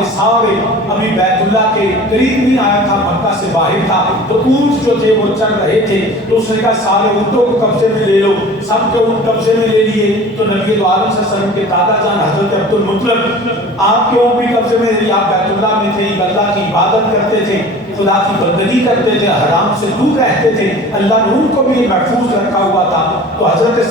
کہ سارے ابھی بیت اللہ کے قریب نہیں آیا تھا، مکہ سے باہر تھا، تو اونٹ جو تھے وہ چل رہے تھے، تو اس نے کہا سارے اونٹوں کو قبضے میں لے لو، سب کے اونٹ قبضے میں لے لیے۔ تو نبی دو عالم صلی اللہ علیہ وسلم کے دادا جان حضرت عبد المطلب، آپ کے اونٹ بھی قبضے میں لے لیے، آپ بیت اللہ میں تھے، اللہ کی عبادت کرتے تھے، خدا کی بندگی کرتے تھے، حرام سے دور رہتے تھے، اللہ نے ان کو بھی محفوظ رکھا ہوا تھا۔ تو حضرت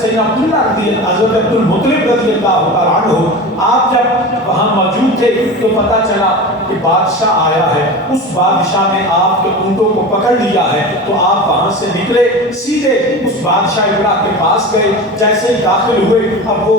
سیدنا حضرت عبد المطلب رضی اللہ تعالیٰ عنہ، آپ جب وہاں موجود تھے تو پتہ چلا کہ بادشاہ آیا ہے، اس بادشاہ نے آپ کے اونٹوں کو پکڑ لیا ہے۔ تو آپ وہاں سے نکلے، سیدھے اس بادشاہ ابراہ کے پاس گئے، جیسے ہی داخل ہوئے، اب وہ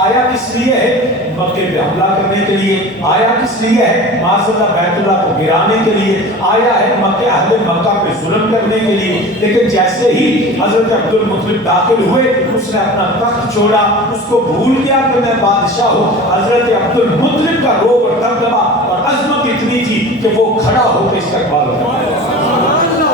آیا کس لیے ہے؟ مکے پہ حملہ کرنے کے لیے آیا، کس لیے ہے؟ معاذاللہ بیت اللہ کو گرانے کے لیے آیا ہے، مکہ اہل مکہ پہ ظلم کرنے کے لیے۔ لیکن جیسے ہی حضرت عبد المطلب داخل ہوئے، اس نے اپنا تخت چھوڑا، اس کو بھول گیا کہ میں بادشاہ ہوں۔ حضرت عبد المطلب کا روب اور دبدبہ اور عظمت اتنی تھی کہ وہ کھڑا ہو کے استقبال کرتا،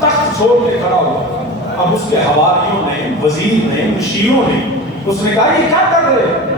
تخت چھوڑ کے کھڑا ہوا۔ اب اس کے حواریوں نے، وزیر نے، مشیروں نے، اس نے کہا یہ کیا کر رہے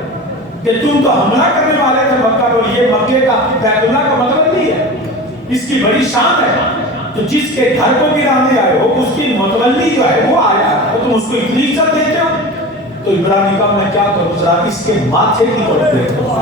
کہ تم تو حملہ کرنے والے تھے مکہ پر، یہ مکے کا بیت اللہ کا مطلب نہیں ہے، اس کی بڑی شان ہے، تو جس کے گھر کو گرانے آئے ہو اس کی متولی جو ہے وہ آیا ہے، تو تم اس کو اتنی عزت دیتے ہو؟ تو ابراہیم نے کہا میں کیا کروں، ذرا اس کے ماتھے کی طرف دیکھو،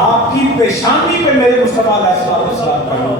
آپ کی پیشانی پہ میرے مصطفیٰ علیہ السلام کرو۔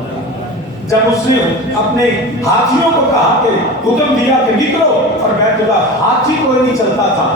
جب اس نے اپنے ہاتھیوں کو کہا کہ حکم دیا کہ نکلو، اور بیت اللہ ہاتھی کوئی نہیں چلتا تھا،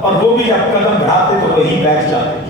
اور وہ بھی جب قدم بڑھاتے تو وہی بیٹھ جاتے۔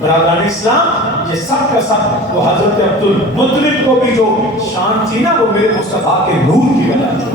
برادران اسلام، یہ سب کا سب وہ حضرت عبد المطلب کو بھی جو شان تھی نا، وہ میرے مصطفیٰ کے نور کی وجہ سے،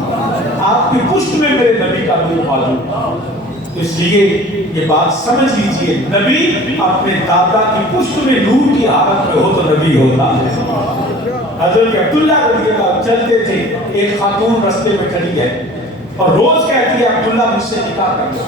آپ کی پشت میں میرے نبی کا نور موجود۔ اس لیے یہ بات سمجھ لیجئے، نبی اپنے دادا کی پشت میں نور کی حالت میں ہو تو نبی ہوتا ہے۔ حضرت عبداللہ رضی اللہ چلتے تھے، ایک خاتون رستے میں کھڑی ہے اور روز کہتی ہے عبداللہ مجھ سے نکاح کر لو،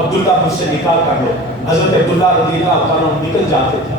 عبداللہ مجھ سے نکاح کر لو۔ حضرت عبداللہ رضی اللہ تعالیٰ نکل جاتے تھے،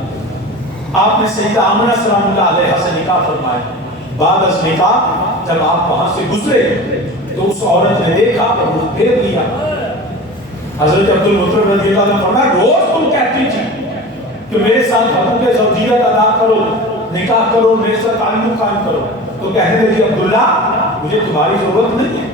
آپ نے سیدہ آمنہ سلام اللہ علیہ سے نکاح فرمایا۔ بعد از نکاح جب آپ وہاں سے گزرے تو اس عورت نے دیکھا اور وہ پھیر لیا۔ حضرت عبد المطلب رضی اللہ عنہ فرمایا روز تم کہتی تھی کہ میرے ساتھ حقوق زوجیت ادا کرو، نکاح کرو، میرے ساتھ تعلق قائم کرو، تو کہنے لگی عبداللہ مجھے تمہاری ضرورت نہیں ہے،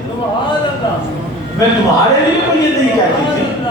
میں تمہارے لیے تو یہ نہیں کہتی تھی۔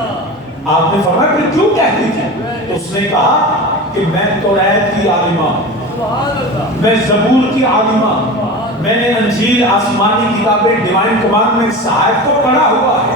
آپ نے فرمایا پھر کیوں کہتی تھی؟ تو اس نے کہا کہ میں توریت کی عالمہ ہوں، میں زبور کی عالمہ ہوں، میں نے انجیل آسمانی کتابیں ڈیوائن کمانڈمنٹ صحائف کو پڑھا ہوا ہے،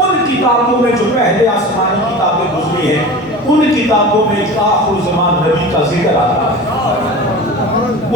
ان کتابوں میں جو پہلے آسمانی کتابیں گزری ہیں ان کتابوں میں آخر زمان نبی کا ذکر آتا ہے،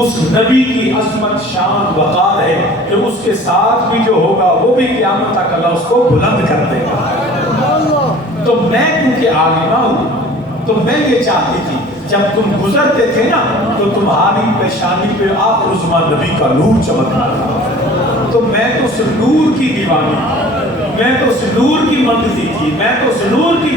اس نبی کی عظمت شان وقار ہے کہ اس کے ساتھ بھی جو ہوگا وہ بھی قیامت تک اللہ اس کو بلند کر دے گا۔ تو میں کیونکہ عالمہ ہوں تو میں یہ چاہتی تھی جب تم گزرتے تھے نا تو تمہاری پیشانی پہ آخر زمان نبی کا نور چمکتا تھا، تو میں تو اس نور کی دیوانی تھی، میں تو اس نور کی منگتی تھی، میں تو اس نور کی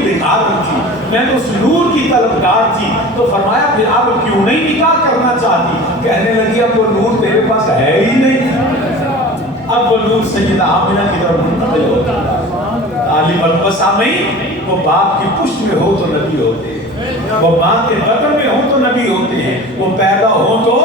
بھکاری تھی، میں تو اس نور کی طلبگار تھی۔ تو فرمایا پھر اب کیوں نہیں نکاح کرنا چاہتی؟ کہنے لگی اب وہ نور تیرے پاس ہے ہی نہیں، اب وہ نور سیدہ آمنہ کی طرف منتقل ہوتا ہے۔ عالم المسامین، وہ باپ کی پشت میں ہو تو نبی ہوتے ہیں، وہ ماں کے بطن میں ہو تو نبی ہوتے ہیں، وہ پیدا ہو تو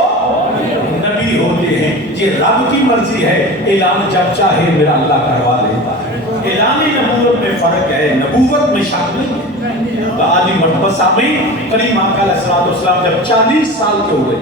نبی ہوتے ہیں۔ یہ رب کی مرضی ہے، اعلان جب چاہے میرا اللہ کروا لیتا ہے۔ اعلان نبوت میں فرق ہے، نبوت میں شک نہیں ہے۔ تو عالم المسامین کریم آقا علیہ السلام جب 40 سال کے ہوئے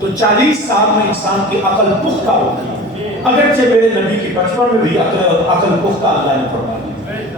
تو 40 سال میں انسان کی عقل پختہ ہوتی ہے۔ اگرچہ میرے نبی کی بچپن میں بھی عقل پختہ اللہ نے فرما دی،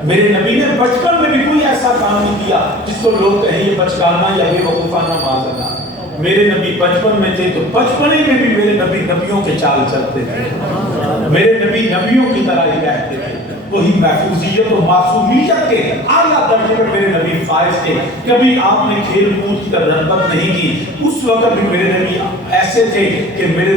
میرے نبی نے بچپن میں بھی کوئی ایسا کام نہیں کیا جس کو لوگ کہیں یہ بچکانا یا بے وقوفانہ معاذ اللہ۔ میرے نبی بچپن میں تھے تو بچپنے میں بھی میرے نبی نبیوں کے چال چلتے تھے، میرے نبی نبیوں کی طرح ہی رہتے تھے، وہی محفوظیت و معصومیت کے اعلیٰ درجے میں میرے نبی فائز تھے۔ کبھی آپ نے کھیل کود کی طرح رغبت نہیں کی، اس وقت بھی میرے نبی ایسے تھے کہ میرے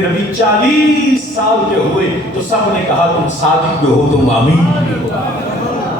نبی 40 سال کے ہوئے تو سب نے کہا تم صادق بھی ہو، تم امین بھی ہو،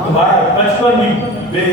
تمہارا بچپن بھی بے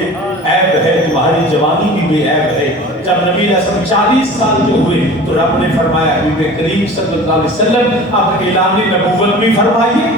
عیب ہے، تمہاری جوانی بھی بے عیب ہے۔ جب نبی علیہ السلام 40 سال کے ہوئے تو رب نے فرمایا حبیب کریم صلی اللہ علیہ وسلم آپ اعلان نبوت بھی فرمائیے،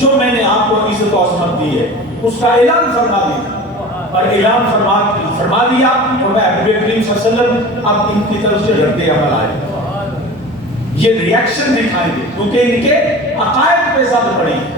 جو میں نے آپ کو عزت و عظمت دی ہے اس کا اعلان فرما دیں۔ اور اعلان فرما دیا اور میں حبیب کریم صلی اللہ علیہ وسلم اب ان کی طرف سے رد عمل آئے، یہ ریاکشن دکھائیں گے، کیونکہ ان کے عقائد پہ زد پڑی ہے،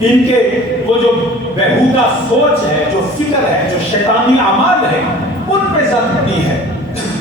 ان کے وہ جو بےہودہ سوچ ہے، جو فکر ہے، جو شیطانی اعمال ہے، ان پہ زد پڑی ہے۔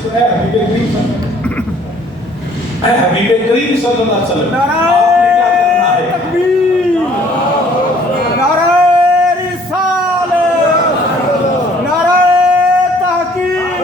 تو اے حبیب کریم صلی اللہ علیہ وسلم، آپ نے کیا کرنا ہے؟ تکبیر، نعرہ رسالت، نعرہ تحقیق،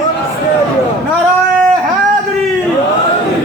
نعرہ حیدری،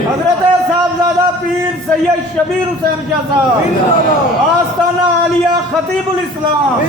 حضرت صاحبزادہ پیر سید شبیر حسین شاہ صاحب، آستانہ عالیہ خطیب الاسلام،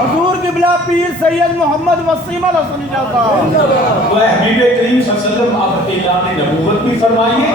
حضور قبلہ پیر سید محمد وسیم الحسن شاہ صاحب۔ تو اے حبیب کریم صلی اللہ علیہ وسلم، آپ اعلان نبوت بھی فرمائیے۔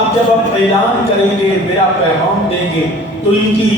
اب جب آپ اعلان کریں گے، میرا پیغام دیں گے، تو ان کی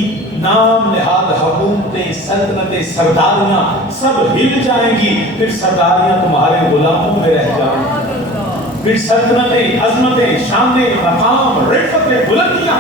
نام نہاد حکومتیں، سلطنتیں، سرداریاں سب ہل جائیں گی، پھر سرداریاں تمہارے غلاموں میں رہ جائیں گی، پھر سلطنتیں، عظمتیں، شانیں، مقام، رفتیں، بلندیاں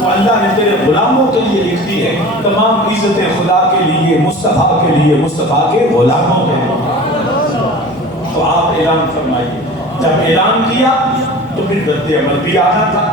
وہ اللہ نے تیرے غلاموں کے لیے لکھ دی ہے، تمام عزتیں خدا کے لیے، مصطفیٰ کے لیے، مصطفیٰ کے غلاموں کے لیے۔ تو آپ اعلان فرمائیے۔ جب اعلان کیا تو پھر رد عمل بھی آنا تھا۔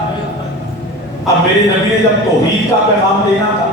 اب میرے نبی نے جب توحید کا پیغام دینا تھا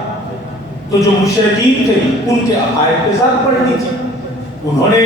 تو جو مشرکین تھے ان کے عقائد پہ زد پڑنی تھی، انہوں نے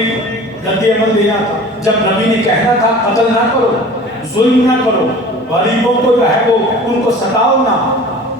رد عمل دینا تھا۔ جب نبی نے کہنا تھا قتل نہ کرو، ظلم نہ کرو، غریبوں کو جو ہے وہ ان کو ستاؤ نہ،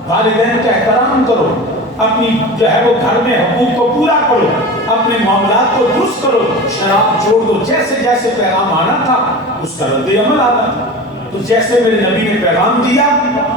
والدین کا احترام کرو، اپنی جو ہے وہ گھر میں حقوق کو پورا کرو، اپنے معاملات کو درست کرو، شراب چھوڑ دو، جیسے جیسے پیغام آنا تھا اس کا رد عمل آنا تھا۔ تو جیسے میرے نبی نے پیغام دیا،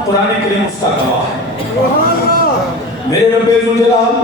قرآن کریم اس کا گواہ ہے۔ میرے رب ذوالجلال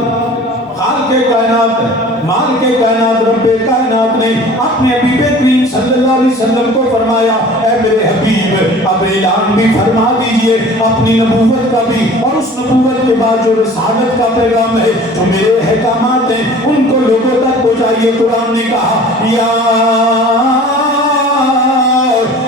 خالق کائنات ہے، مالک کائنات، رب کائنات نے اپنے حبیب کریم صلی اللہ علیہ وسلم کو فرمایا، اے میرے حبیب اب اعلان بھی فرما دیجئے اپنی نبوت کا بھی، اور اس نبوت کے بعد جو رسالت کا پیغام ہے، جو میرے احکامات ہیں، ان کو لوگوں تک پہنچائیے۔ قرآن نے کہا یا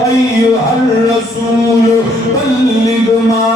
ایھا الرسول بلغ ما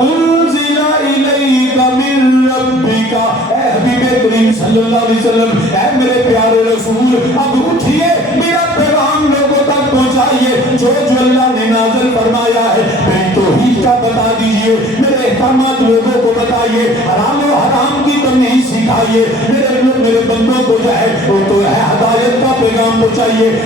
انزل الیک من ربک۔ اے حبیب کریم صلی اللہ علیہ وسلم، اے میرے پیارے رسول، اب اٹھئے میرا پیغام لوگوں تک پہنچائیے، جو اللہ نے نازل فرمایا ہے میری توحید کا بتا دیجئے، میرے احکامات لوگوں کو بتائیے، حلال و حرام کی تمیز سکھائیے، میرے بندوں کو جو ہے وہ تو ہے ہدایت کا پیغام پہنچائیے،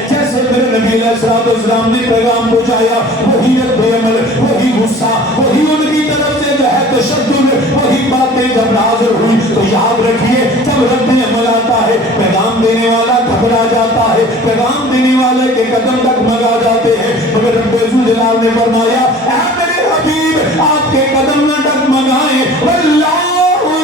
جیسے میرے نبی علیہ السلام نے پیغام پہنچایا، وہی رد عمل، وہی غصہ، وہی ان کی طرف سے جو ہے تشدد، وہی باتیں جب نازل ہوئی تو یاد رکھیے جب رد عمل آتا ہے پیغام دینے والا گھبرا جاتا ہے، پیغام دینے والے کے قدم تک مگا جاتے ہیں، مگر رب ذوالجلال نے فرمایا اے میرے حبیب آپ کے قدم نہ ڈگمگائیں، واللہ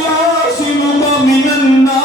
یعصمک من الناس،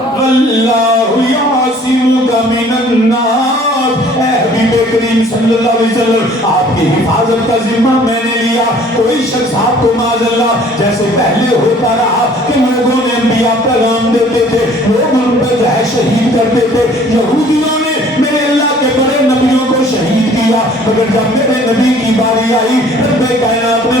واللہ یعصمک من الناس۔ اے حبیب کریم صلی اللہ علیہ وسلم، آپ کی حفاظت کا ذمہ میں نے لیا۔ کوئی شخص آپ کو معاذ اللہ جیسے پہلے ہوتا رہا کہ لوگوں نے انبیاء پیغام دیتے تھے، لوگ ان پہ جو ہے شہید کرتے تھے، یہودیوں نے میرے اللہ کے بڑے نبیوں کو شہید کیا، مگر جب میرے نبی کی باری آئی رب کائنات نے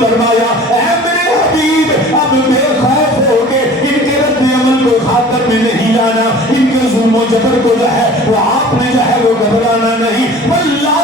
فرمایا اے میرے حبیب اب بے خوف ہو کے ان کے رد عمل کو خاطر میں نہیں لانا، ان کے ظلم و جبر کو جو ہے وہ آپ نے جو ہے وہ گھبرانا نہیں۔ واللہ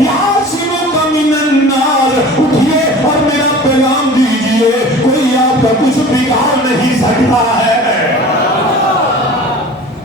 یعصمک من الناس، اٹھئے اور میرا پیغام دیجئے، کوئی آپ کا کچھ بگاڑ نہیں سکتا ہے۔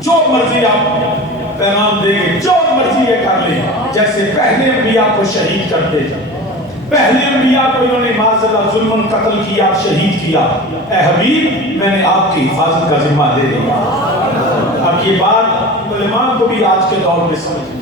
جو مرضی آپ پیغام دیں گے، جو مرضی یہ کر لیں، جیسے پہلے انبیاء کو شہید کرتے تھے، پہلے انبیاء کو انہوں نے معاذ اللہ ظلم قتل کیا، شہید کیا، اے حبیب میں نے آپ کی حفاظت کا ذمہ دے دیا۔ اب یہ بات علماء کو بھی آج کے دور میں سمجھیں،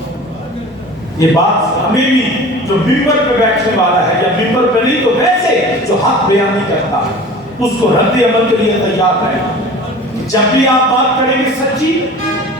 یہ بات ہمیں بھی جو ممبر پہ بیٹھنے والا ہے یا ممبر پہ نہیں تو ویسے جو حق بیانی کرتا ہے اس کو رد عمل کے لیے تیار ہے۔ جب بھی آپ بات کریں گے سچی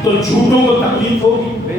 تو جھوٹوں کو تکلیف ہوگی،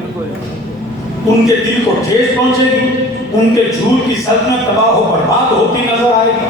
ان کے دل کو ٹھیس پہنچے گی، ان کے جھوٹ کی سلطنت تباہ و برباد ہوتی نظر آئے گی،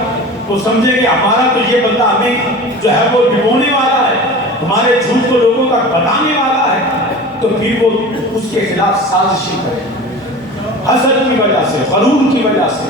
وہ سمجھے کہ ہمارا تو یہ بندہ ہمیں جو ہے وہ ڈبونے والا ہے، ہمارے جھوٹ کو لوگوں تک بتانے والا ہے، تو پھر وہ اس کے خلاف سازشی کرے حسد کی وجہ سے، غرور کی وجہ سے،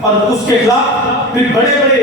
اور اس کے خلاف پھر بڑے بڑے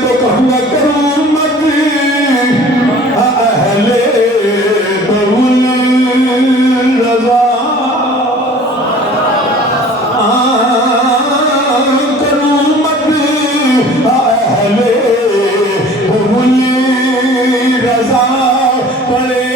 تو کہوں کروں مت اہل بول رضا کروں مت اہل بول رضا پڑے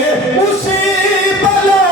اسی بلا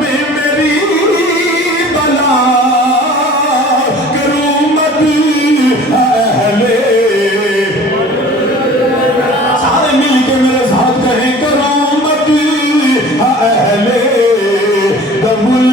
میں میری بلا کروں مت اہل سارے مل کے میرے ساتھ کہیں کروں مت اہل بول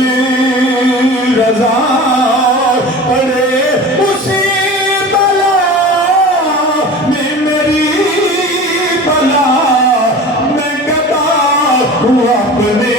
رضا پڑے اسی بلا میں میری بلا میں کہتا ہوں اپنے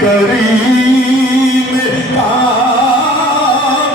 کریم کا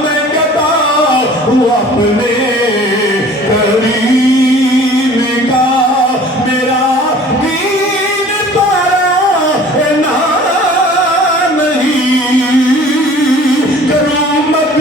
میں کہتا ہوں اپنے کریم کا میرا دین پرانا نہیں کروں مت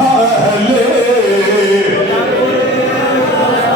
اہل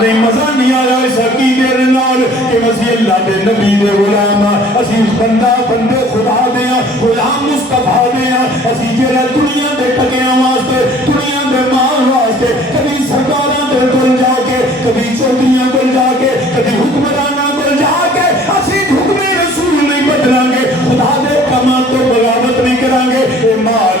نہیں مزہ نہیں آیا اس عقیدے نال کہ مسیح اللہ دے نبی دے غلام اسی بندہ بندے خدا دے غلام مصطفیٰ دے اسی جڑا دنیا دے ٹکیاں واسطے دنیا دے مال واسطے کبھی سرکاراں دے کول جا کے کبھی چودھریاں کول جا کے کبھی حکمراناں کول جا کے اسی حکم رسول نہیں بدلاں گے خدا دے کماں تو بغاوت نہیں کران گے اے مال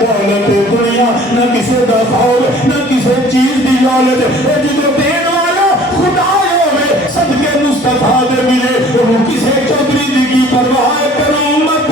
دولت دنیا نہ کسے دا خوف نہ کسے چیز دی دولت اے جدوں دین والا خدا ہوے صدقے مصطفیٰ دے ملے وہ کسے چودھری دی کی پرواہ کروں مت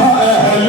اہل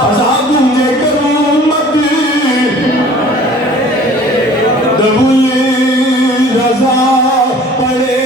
آزاد مجھے کروں مت بول رضا پڑے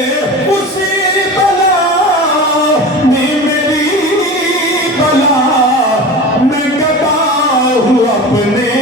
اسی بلا میں میری بلا میں کہتا ہوں اپنے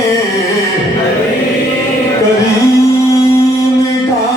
کریم کا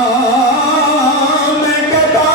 میں کہتا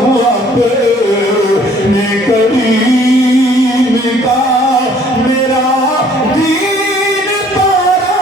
ہوں اپنے کریم کا میرا دین پرانا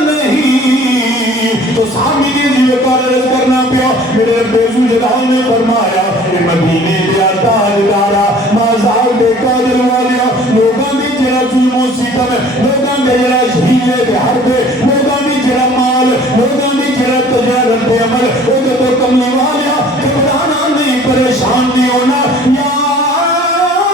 نہیں تو سامنے جیوے پر عرض کرنا پیا میرے بیزو جلال نے فرمایا کہ مدینے دیا تاجدارا مازال دے قادر والیا لوگاں دی جرا ظلم و ستم لوگاں دے جرا ہیلے دے حرب لوگاں دی جرا مال لوگاں دی جرا تجارت دے عمل او دے تو کملی والیا گھبرانا نہیں پریشان نہیں ہونا یا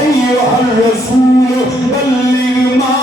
ایھا الرسول بلغ ما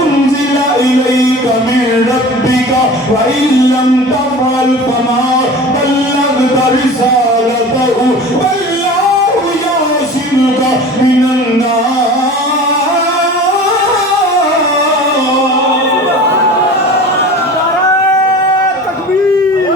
انزل الیک من ربک وان لم تفعل فما بلغت رسالتہ واللہ یعصمک من الناس نعرہ تکبیر،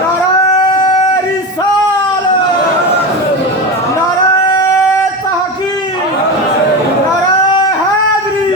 نعرہ رسالت، نعرہ تحقیق، نعرہ حیدری،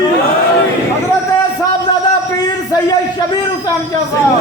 حضرت صاحبزادہ پیر سید شبیر حسین شاہ صاحب،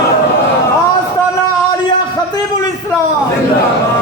آستانہ عالیہ خطیب الاسلام،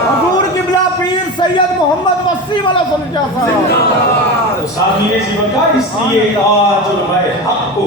حضور قبلہ پیر سید محمد وسیم علیہ السلام شاہ صاحب۔ تو سامعین جیون کا اس لیے آج علماء حق کو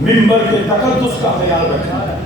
منبر کے تقدس کا خیال رکھنا ہے،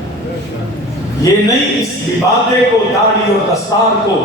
یہ نہیں اس لبادے کو داڑھی اور دستار کو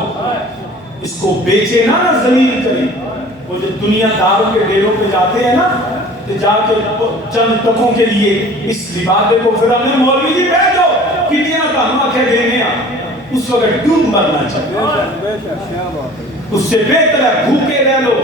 اس کو بیچے نہ ذلیل کریں۔ وہ جو دنیا داروں کے ڈیروں پہ جاتے ہیں نا تو جا کے چند ٹکوں کے لیے اس لبادے کو پھر ہمیں مولوی جی بیٹھو کتنا کہاں کے دینے اس وقت ڈوب مرنا چاہیے۔ اس سے بہتر ہے بھوکے رہ لو،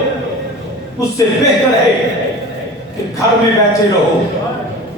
اس سے بہتر ہے کہ گھر میں بیٹھے رہو،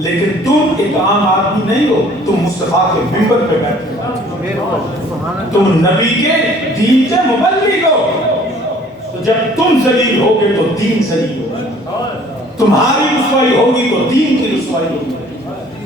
لیکن تم ایک عام آدمی نہیں ہو، تم مصطفیٰ کے منبر پہ بیٹھے ہو، تم نبی کے دین سے مبلغ ہو۔ تو جب تم ذلیل ہوگے تو دین ذلیل ہوگا، تمہاری رسوائی ہوگی تو دین کی رسوائی ہوگی،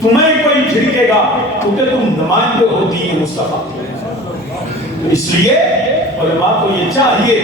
تمہیں کوئی جھڑکے گا کیونکہ تم نمائندے ہو دین مصطفیٰ۔ اس لیے علماء کو یہ چاہیے،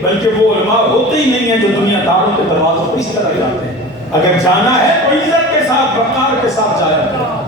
بلکہ وہ علماء ہوتے ہی نہیں ہیں جو دنیا داروں کے دروازوں پر اس طرح جاتے ہیں۔ اگر جانا ہے تو عزت کے ساتھ وقار کے ساتھ جایا،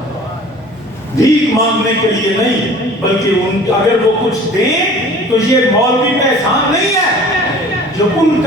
بھیک مانگنے کے لیے نہیں، بلکہ اگر وہ کچھ دیں تو یہ مولوی پہ احسان نہیں ہے جو ان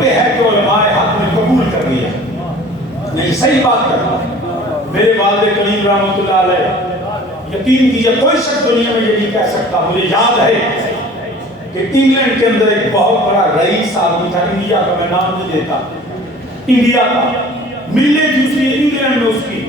پہ ہے کہ علماء حق نے قبول کر لیا. نہیں صحیح بات کرتا ہوں. میرے والد کریم رحمۃ اللہ علیہ یقین کیجیے کوئی شخص دنیا میں یہ نہیں کہہ سکتا. مجھے یاد ہے کہ انگلینڈ کے اندر ایک بہت بڑا رئیس آدمی تھا, انڈیا کا میں نام نہیں دیتا, انڈیا کا ملنے دوسری انگلینڈ میں اس کی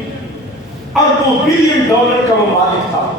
اربوں بلین ڈالر کا وہ مالک تھا.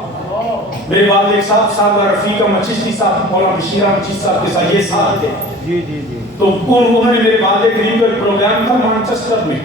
میرے والد ایک صاحب رفیق چشتی صاحب مولانا بشیر احمد چشتی صاحب کے ساتھ یہ ساتھ تھے. تو انہوں نے میرے والد کریم کا پروگرام تھا مانچسٹر میں,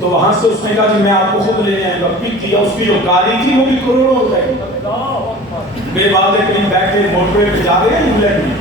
تو وہاں سے اس نے کہا کہ میں آپ کو خود لے جائیں گا. پک کیا, اس کی جو گاڑی تھی وہ بھی کروڑوں روپے. میرے والد کریم بیٹھے موٹر وے پہ جا رہے ہیں انگلینڈ میں,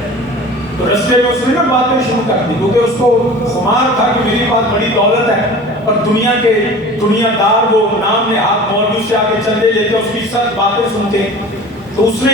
تو رستے میں اس نے نا باتیں شروع کر دی کیونکہ اس کو خمار تھا کہ میری پاس بڑی دولت ہے اور دنیا دار وہ نام نے ہاتھ مولوی سے آ کے چندے لیتے اس کی سب باتیں سنتے. تو اس نے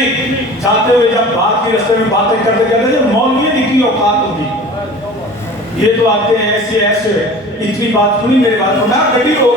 جاتے ہوئے جب بات کی رستے میں باتیں کرتے کرتے جب مولوی کی اوقات ہوگی یہ تو آتے ہیں ایسے اتنی بات سنی. میرے بات کو میں گاڑی رو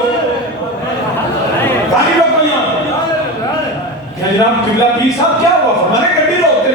جناب قبلہ پیر صاحب کیا ہوا, ہمارے گاڑی روکتے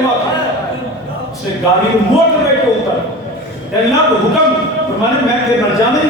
اس نے گاڑی کو موٹر وے کے اوپر جناب حکم فرمانے میں تھے مر جانا ہی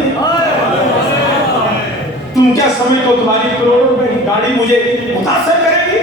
تم کیا سمجھتے ہو تمہاری کروڑوں روپے کی گاڑی مجھے متاثر کرے گی,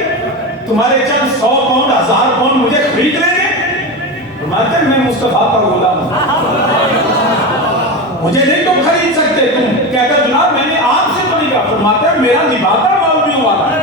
تمہارے چند 100 پاؤنڈ 1000 پاؤنڈ مجھے خرید لیں گے. فرماتے ہیں میں مصطفیٰ کا غلام ہوں, مجھے نہیں تم خرید سکتے. تم کہتا جناب میں نے آپ سے تو نہیں کہا. فرماتے ہیں میرا لبادہ مولویوں والا ہے,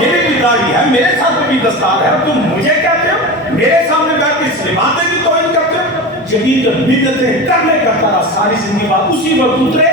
یہ بھی داڑھی ہے, میرے ساتھ بھی دستار ہے, تم مجھے کہتے ہو میرے سامنے بیٹھ کے اس لبادے کی توہین کرتے ہو. یقین جب بدعتیں کرنے کرتا رہا ساری زندگی بعد اسی وقت اترے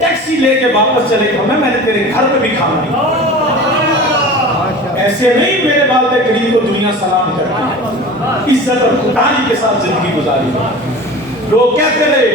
ٹیکسی لے کے واپس چلے گا میں نے تیرے گھر پہ بھی کھانا نہیں. ایسے نہیں میرے والد کریم کو دنیا سلام کرتی ہے, عزت اور خدائی کے ساتھ زندگی گزاری. لوگ کہتے رہے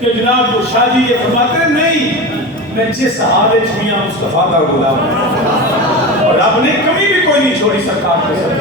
کہ جناب وہ شاہ جی یہ فرماتے ہیں نہیں میں جس حالے چھویاں مصطفیٰ کا غلام ہوں اور آپ نے کبھی بھی کوئی نہیں چھوڑی سرکار کے ساتھ,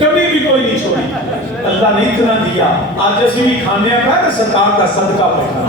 کبھی بھی کوئی نہیں چھوڑی. اللہ نے اتنا دیا آج جیسے بھی کھانے کا ہے سرکار کا صدقہ پڑھنا.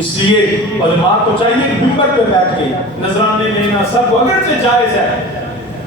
اس لیے علماء کو چاہیے ممبر پہ بیٹھ کے نذرانے لینا سب اگر سے جائز ہے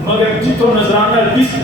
مگر جتوں نذرانہ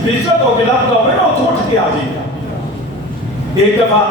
بزت ہو کے لفظ ہوئے نا وہ اٹھ کے آ جائے. ایک دفعہ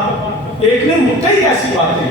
ایک نے کئی ایسی باتیں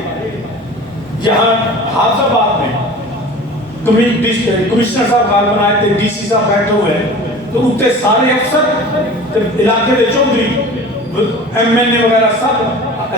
یہاں حافظ آباد میں کمشنر صاحب کار بنائے تھے, ڈی سی صاحب بیٹھے ہوئے تو اتنے سارے افسر علاقے کے چودھری ایم این اے وغیرہ سب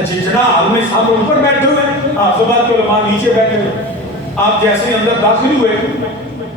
جناب عالمی صاحب اوپر بیٹھے ہوئے, حافظ آباد کے علماء نیچے بیٹھے ہوئے. آپ جیسے اندر داخل ہوئے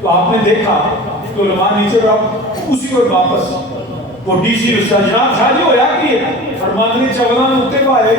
تو آپ نے دیکھا کہ علماء نیچے بیٹھے, اسی کو واپس وہ ڈی سی جناب شاہ جی ہویا کہ فرمانے چولان اتنے پائے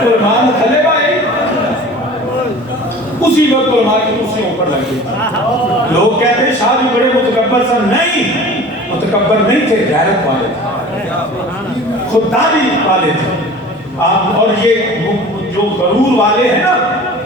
علماء تھلے پائے اسی وقت علماء کی کرسی اوپر لگے. لوگ کہتے ہیں شاہ جی بڑے متکبر سن, نہیں متکبر نہیں تھے, غیرت والے تھے, خودداری والے تھے. آپ اور یہ جو غرور والے ہیں نا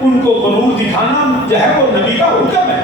ان کو غرور دکھانا جو ہے وہ نبی کا حکم ہے.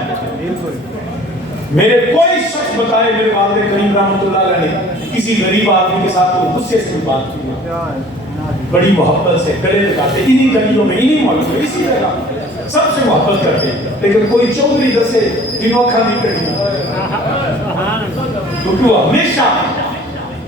میرے کوئی شخص بتائے میرے والد کریم رحمۃ اللہ علیہ نے کسی غریب آدمی کے ساتھ وہ غصے سے بات کی بڑی محبت سے گلے لگاتے, انہی گلیوں میں انہی ملک میں اسی جگہ سب سے محبت کرتے, لیکن کوئی چودھری دسے دنوں کھانی کرنی کیونکہ وہ ہمیشہ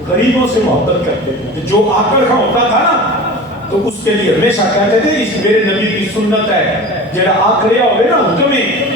غریبوں سے محبت کرتے تھے. جو آکڑ کا ہوتا تھا نا تو اس کے لیے ہمیشہ کہتے تھے اس میرے نبی کی سنت ہے جڑا آکڑیا ہوئے نا حکم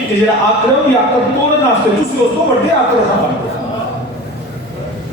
کہ جڑا آکڑ ہوئی آکڑ توڑنا اس کے اس کو بڑھے آکڑ کا بڑھتے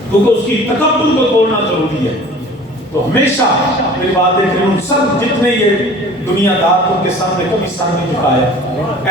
کیونکہ اس کی تکبر کو توڑنا ضروری ہے. تو ہمیشہ میرے والد کریم سب جتنے یہ دنیا دار ان کے سامنے کبھی سر نہیں جھکایا,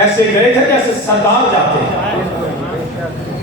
ایسے گئے تھے جیسے سردار جاتے ہیں.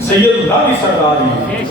سید اللہ بھی سردار ہی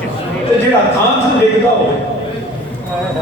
تو جڑا تھان سے دیکھتا ہو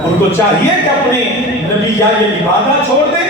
ان کو چاہیے کہ اپنے نبی یا یہ لبادہ چھوڑ دے.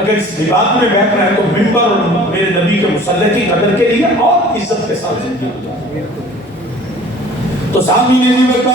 اگر اس لباد میں بیٹھ رہے ہیں تو ممبر اور میرے نبی کے مسلح کی قدر کے لیے اور عزت کے ساتھ زندگی گزارے. تو سامنے نہیں بتا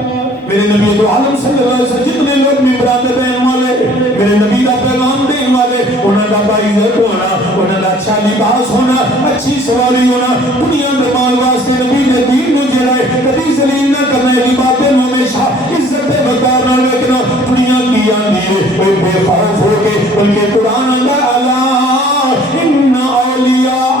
میرے نبی تو عالم صلی اللہ علیہ وسلم جتنے لوگ ممبران دے دین والے میرے نبی کا پیغام دین والے انہوں کا باعزت ہونا, انہوں کا اچھا لباس ہونا, اچھی سواری ہونا, دنیا میں مال واسطے نبی نے دین میں جلائے کبھی ذلیل نہ کرنا, لبادے میں ہمیشہ عزت وقار نہ رکھنا. دنیا کی آندھی وہ بے خوف ہو کے بلکہ قرآن اندر اللہ ان اولیاء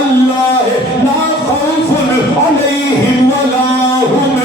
اللہ لا خوف علیہم ولا هم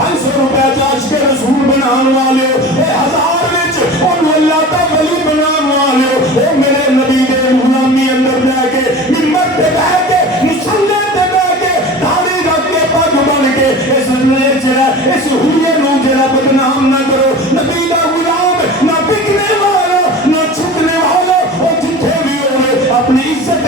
500 روپے چاش کے رسول بنان والے اے 1000 وچ اونوں اللہ دا ولی بنان والے اے میرے نبی دے غلامی اندر جا کے منبر تے بیٹھ کے مصلی تے بیٹھ کے داڑھی رکھ کے پگ بن کے اس نے جڑا اس ہوئے نو جڑا بدنام نہ کرو نبی دا غلام نہ بکنے والا نہ چھکنے والا او جتھے بھی ہوے اپنی عزت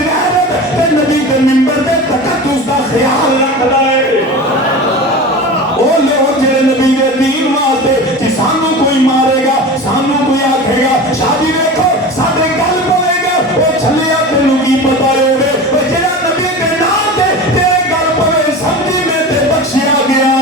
غیرت تے نبی دے منبر تے تقدس دا خیال رکھدا ہے او لوگ جڑے نبی دے دین واسطے کہ سانو کوئی مارے گا سانو کوئی آکھے گا شادی دیکھو ساڈے گل پوے گا او چھلیا تینوں کی پتہ ہوے او جڑا نبی دے نام تے تیرے گل پوے سمجھی میں تے بخشیا گیا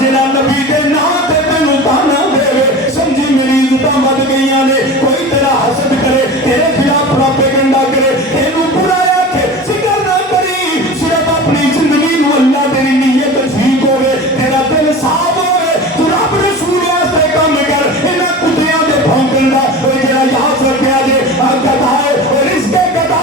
جڑا نبی دے نام تے تینوں تانا دے سمجھی میری عزتاں ود گئیاں نے کوئی تیرا حسد کرے تیرے خلاف پروپیگنڈا کرے تینوں برایا کہ فکر نہ کری صرف اپنی زندگی نو اللہ تیری نیت ٹھیک ہوے تیرا دل صاف ہوے تو رب رسول واسطے کام کر انہاں کتیاں دے بھونکن دا او جڑا یاد رکھیا جے گدا ہے رزق گدا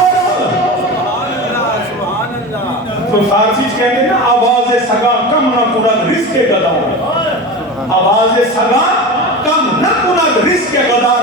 تو فارسی کہتے ہیں نا آواز سگا کم نہ کنگ رزق گدا آواز سگا کم نہ کنگ رزق گدا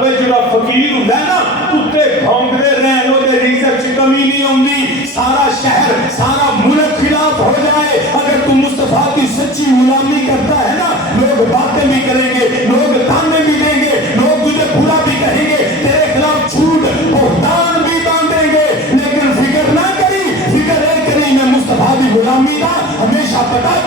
وہ جڑا فقیر ہوندا ہے نا کتے بھونکدے رہن او دے رزق چ کمی نہیں ہوندی سارا شہر سارا ملک خلاف ہو جائے اگر تو مصطفیٰ کی سچی غلامی کرتا ہے نا لوگ باتیں بھی کریں گے لوگ تانے بھی دیں گے لوگ تجھے برا بھی کہیں گے تیرے خلاف جھوٹ بہتان بھی باندھیں گے لیکن فکر نہ کری فکر ہے کری میں مصطفیٰ کی غلامی کا ہمیشہ پتا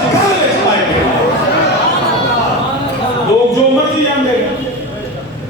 کر لکھائے گے لوگ جو مرضی آندے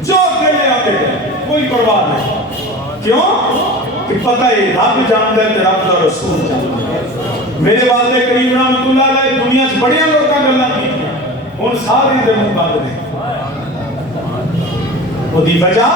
جو اکیلے آندے کوئی پرواہ نہیں کیوں کہ پتہ ہے رب جانتا ہے رب کا رسول جانتا ہے میرے والد کریم رحمۃ اللہ علیہ دنیا سے بڑے لوگ کا گلا کی ان سارے دے منہ بند نے وہ دی وجہ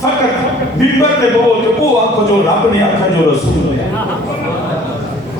فقط منبر تے بول کے وہ آنکھو جو رب نے آنکھا جو رسول نے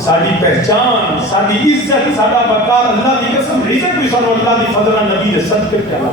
ساری پہچان ساری عزت سارا وقار اللہ کی قسم عزت بھی سانو اللہ کی فضل نبی دے صدقے کہنا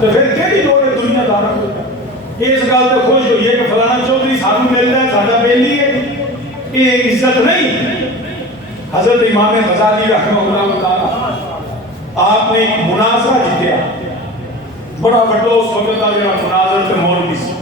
تو پھر کیڑی لوڑ ہے دنیا دارا اس گل تے خوش ہوئیے کہ فلانا چودھری سانو ملتا ہے ساڈا بیلی ہے یہ عزت نہیں حضرت امام غزالی رحمہ اللہ تعالی آپ نے ایک مناظرہ جیتیا بڑا بڑا اس وقت کا جو مناظر تے مولوی سی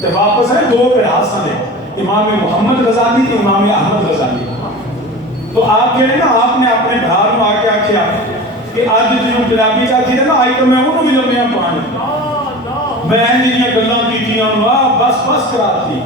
تے واپس ہے دو پراس نے امام محمد غزالی تے امام احمد غزالی تو آپ کہنے نا آپ نے اپنے بھار میں آ کے آکھیا کہ آج جو گلابی چاہتی ہے نا آئی تو میں انہوں بھی لمبیاں پانی میں جنیاں گلاں کی تھی بس بس کراتی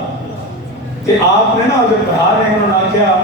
کہ آپ نے نا اگر بھار ہیں انہوں نے آکھیا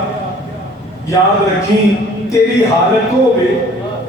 یاد رکھیں تیری حالت کو بھی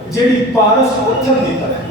جیڑی پارس پتھر دیتا ہے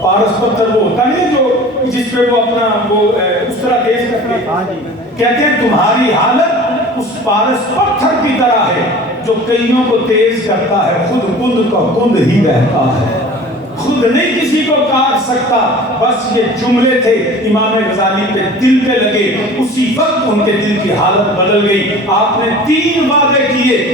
پارس پتھر وہ ہوتا نہیں جو جس پہ وہ اپنا وہ اس طرح تیز کرتے کہتے ہیں تمہاری حالت اس پارس پتھر کی طرح ہے جو کئیوں کو تیز کرتا ہے خود کند کا کند ہی بہتا ہے خود نہیں کسی کو کاٹ سکتا بس یہ جملے تھے امام غزالی پہ دل پہ لگے اسی وقت ان کے دل کی حالت بدل گئی آپ نے 3 وعدے کیے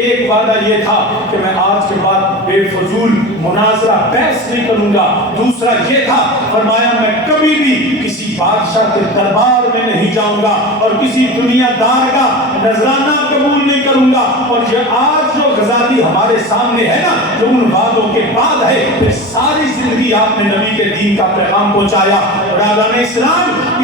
ایک وعدہ یہ تھا کہ میں آج کے بعد بے فضول مناظرہ بحث نہیں کروں گا دوسرا یہ تھا فرمایا میں کبھی بھی کسی بادشاہ کے دربار میں نہیں جاؤں گا اور کسی دنیا دار کا نذرانہ قبول نہیں کروں گا اور یہ آج جو غزالی ہمارے سامنے ہے نا جو ان وعدوں کے بعد ہے پھر ساری زندگی آپ نے نبی کے دین کا پیغام پہنچایا برادران اسلام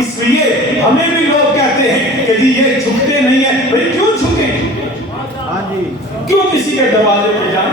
اس لیے ہمیں بھی لوگ کہتے ہیں کہ جی یہ جھکتے نہیں ہیں بھئی کیوں جھکیں کیوں کسی کے دروازے پہ جائیں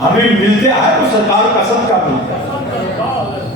ہمیں ملتے ہیں تو سرکار کا صدقہ ملتا ہے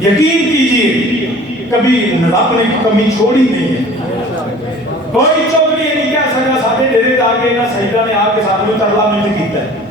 یقین کیجئے کبھی رب نے کمی چھوڑی نہیں ہے کوئی چوکری یہ نہیں کہہ سکا ساڑھے ڈیرے تاکہ نہ سیدہ نے آ کے ساتھ میں ترلا ملت کیتا ہے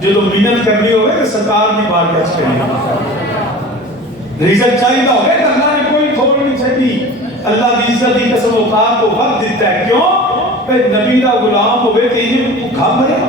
جو تو محنت کرنی ہوئے کہ سرکار کی بار کچھ کرنی رزق چاہیے ہوئے کہ اللہ نے کوئی تھوڑ نہیں چاہتی اللہ کی عزت کی قسم اوقات کو وقت دیتا ہے کیوں کہ نبی کا غلام ہوئے کہ یہ کھا مرے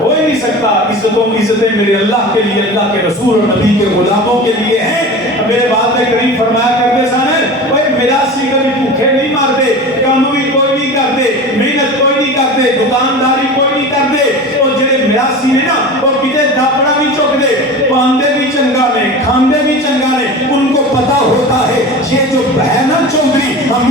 ہو ہی نہیں سکتا عزتیں میرے اللہ کے لیے اللہ کے رسول اور نبی کے غلاموں کے لیے ہیں میرے والد کریم فرمایا کرتے سانے بھائی میراثی کبھی بھوکے نہیں مارتے کام بھی کوئی نہیں کرتے محنت کوئی نہیں کرتے دکانداری کوئی نہیں کرتے اور جڑے میراثی نے نا وہ کتے داپڑا بھی چک دے پاندے بھی چنگا نے کھاندے بھی چنگا نے ان کو پتا ہوتا ہے یہ جو بہنا چودھری ہم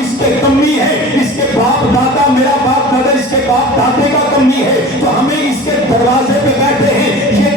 اس کے کمی ہے اس کے باپ دادا میرا باپ دادا اس کے باپ دادے کا کمی ہے تو ہمیں اس کے دروازے پہ بیٹھے ہیں یہ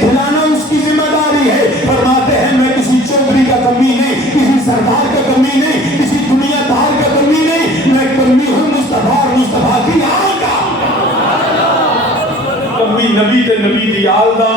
نبی تے نبی دی آل دا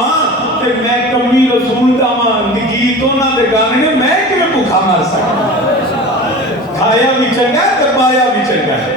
تے میں کمی رسول دا گیت انہاں دے گانے نے میں کیویں بھوکا مر سکتا کھایا بھی چنگا ہے تے پایا بھی چنگا ہے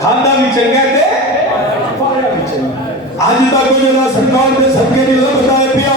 کھانا بھی چنگا ہے تے پایا بھی چنگا ہے آج تک جو سرکار دے صدقے دی لبدا ہے پیا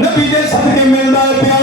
نبی دے صدقے ملدا ہے پیا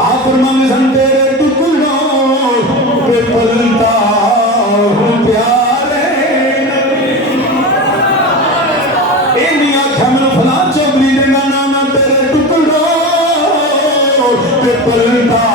آپ فرماندے سن تیرے ٹکڑوں پہ پلتا ہوں پیارے نبی اے میاں کھمل فلاں چوبلی دے گانا میں تیرے ٹکڑوں پہ پلتا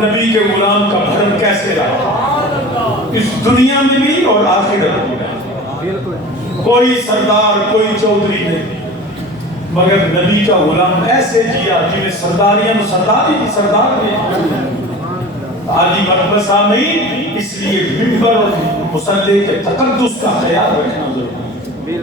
نبی کے غلام کا بھرم کیسے رہا اس دنیا میں بھی اور آخرت میں بھی کوئی سردار کوئی چودھری نہیں مگر نبی کا غلام ایسے جیا جنہیں سرداریاں سرداری کی سردار نے عالی مرتبہ سامعین اس لیے ممبر اور مصلی کے تقدس کا خیال رکھنا ضروری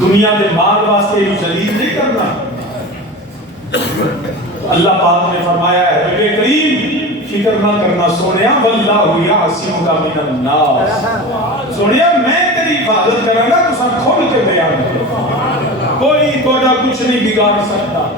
دنیا میں مال واسطے یہ ذلیل نہیں کرنا اللہ پاک نے فرمایا ہے حبیب کریم فکر نہ کرنا سونیا واللہ یعصمک من الناس سونیا میں تیری حفاظت کراں گا تو سب کھول کے بیان کرو کوئی تھوڑا کچھ نہیں بگاڑ سکتا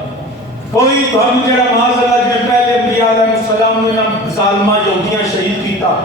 کوئی تو ہم جڑا معاذ اللہ جی پہلے انبیاء علیہ السلام نے ظالمہ یہودیاں شہید کیتا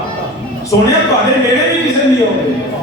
سونیا تھوڑے نیڑے بھی کسی نہیں ہوتے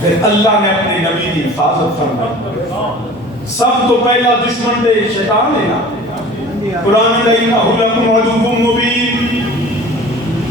پھر اللہ نے اپنے نبی کی حفاظت فرمائی سب تو پہلا دشمن دے شیطان ہے نا قرآن میں انہو لکم عدو مبین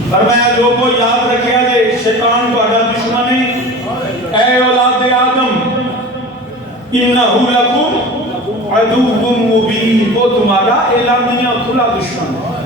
فرمایا لوگوں یاد رکھیا دے شیطان کو اڈا دشمن ہے اے اولاد آدم انہو لکم عدو مبین وہ تمہارا اعلانیہ کھلا دشمن ہے